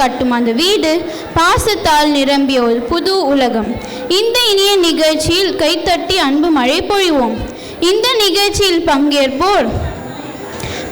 கட்டும் அந்த வீடு பாசத்தால் நிரம்பிய ஒரு புது உலகம். இந்த இனிய நிகழ்ச்சியில் கைத்தட்டி அன்பு மழை பொழிவோம். இந்த நிகழ்ச்சியில் பங்கேற்போர்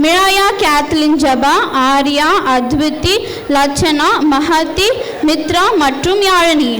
மிராயா, கேத்லின், ஜபா, ஆர்யா, அத்வித்தி, லட்சணா, மஹதி, மித்ரா மற்றும் யாழினி.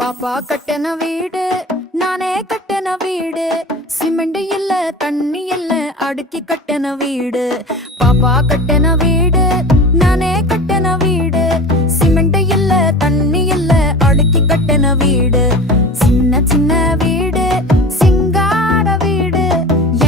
பாப்பா கட்டின வீடு, நானே கட்டின வீடு, சிமெண்ட் இல்ல தண்ணி இல்ல அடுக்கி கட்டின வீடு. பாப்பா கட்டின வீடு, நானே கட்டின வீடு, சிமெண்ட் இல்ல தண்ணி இல்ல அடுக்கி கட்டின வீடு. சின்ன சின்ன வீடு, சிங்கார வீடு,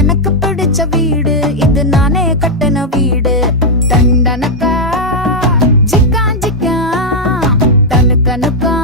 எனக்கு பிடிச்ச வீடு, இது நானே கட்டின வீடு. தண்டனக்கா ஜிக்கா ஜிக்கா தனுக்கனுக்கா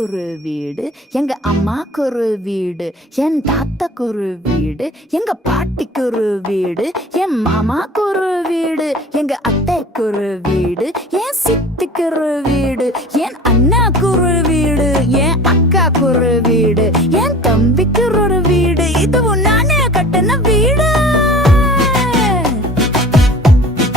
ஒரு வீடு, எங்க அம்மாக்கு ஒரு வீடு, என் தாத்தாக்கு ஒரு வீடு, எங்க பாட்டிக்கு ஒரு வீடு, என் மாமாக்கு ஒரு வீடு, எங்க அத்தைக்கு ஒரு வீடு, என் சித்திக்கு ஒரு வீடு, என் அண்ணாக்கு ஒரு வீடு, என் அக்காக்கு ஒரு வீடு, என் தம்பிக்கு ஒரு வீடு, இதுவும் நானே கட்டின வீடு.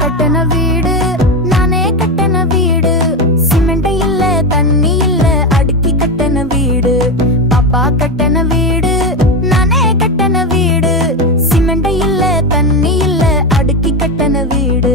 கட்டின வீடு, நானே கட்டின வீடு, சிமெண்ட் இல்ல தண்ணி இல்ல அடுக்கி கட்டின வீடு. பாப்பா கட்டின வீடு, நானே கட்டின வீடு, சிமெண்ட் இல்ல தண்ணி இல்ல அடுக்கி கட்டின வீடு.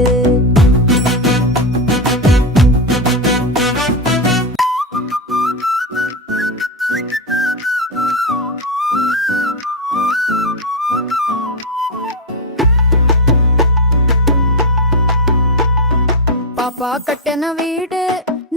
பாப்பா கட்டின வீடு,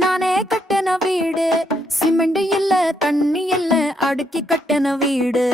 நானே கட்டின வீடு, சிமெண்ட் இல்ல தண்ணி இல்ல அடுக்கி கட்டின வீடு.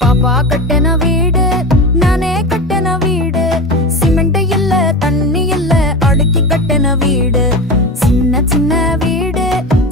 பாப்பா கட்டின வீடு, நானே கட்டின வீடு, சிமெண்ட் இல்ல தண்ணி இல்ல அடுக்கி கட்டின வீடு. சின்ன சின்ன வீடு,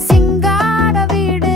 சிங்கார வீடு,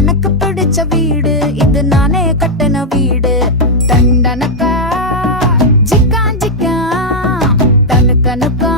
எனக்கு பிடிச்ச வீடு, இது நானே கட்டின வீடு. தண்டனக்கா ஜிக்கா ஜிக்கா தனுக்கனுக்கா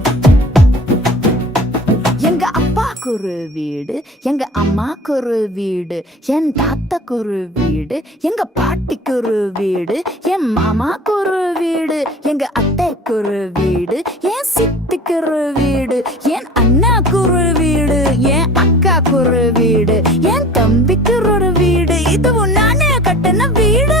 ஒரு வீடு, எங்க அம்மாக்கு ஒரு வீடு, என் தாத்தாக்கு ஒரு வீடு, எங்க பாட்டிக்கு ஒரு வீடு, என் மாமாக்கு ஒரு வீடு, எங்க அத்தைக்கு ஒரு வீடு, என் சித்திக்கு ஒரு வீடு, என் அண்ணாக்கு ஒரு வீடு, என் அக்காக்கு ஒரு வீடு, என் தம்பிக்கு ஒரு வீடு, இதுவும் நானே கட்டின வீடு.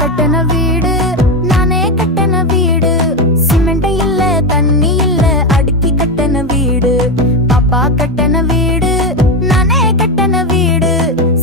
கட்டின வீடு, நானே கட்டின வீடு, சிமெண்ட் இல்ல தண்ணி இல்ல அடுக்கி கட்டின வீடு. பாப்பா கட்டின வீடு, நானே கட்டின வீடு,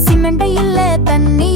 சிமெண்ட் இல்ல தண்ணி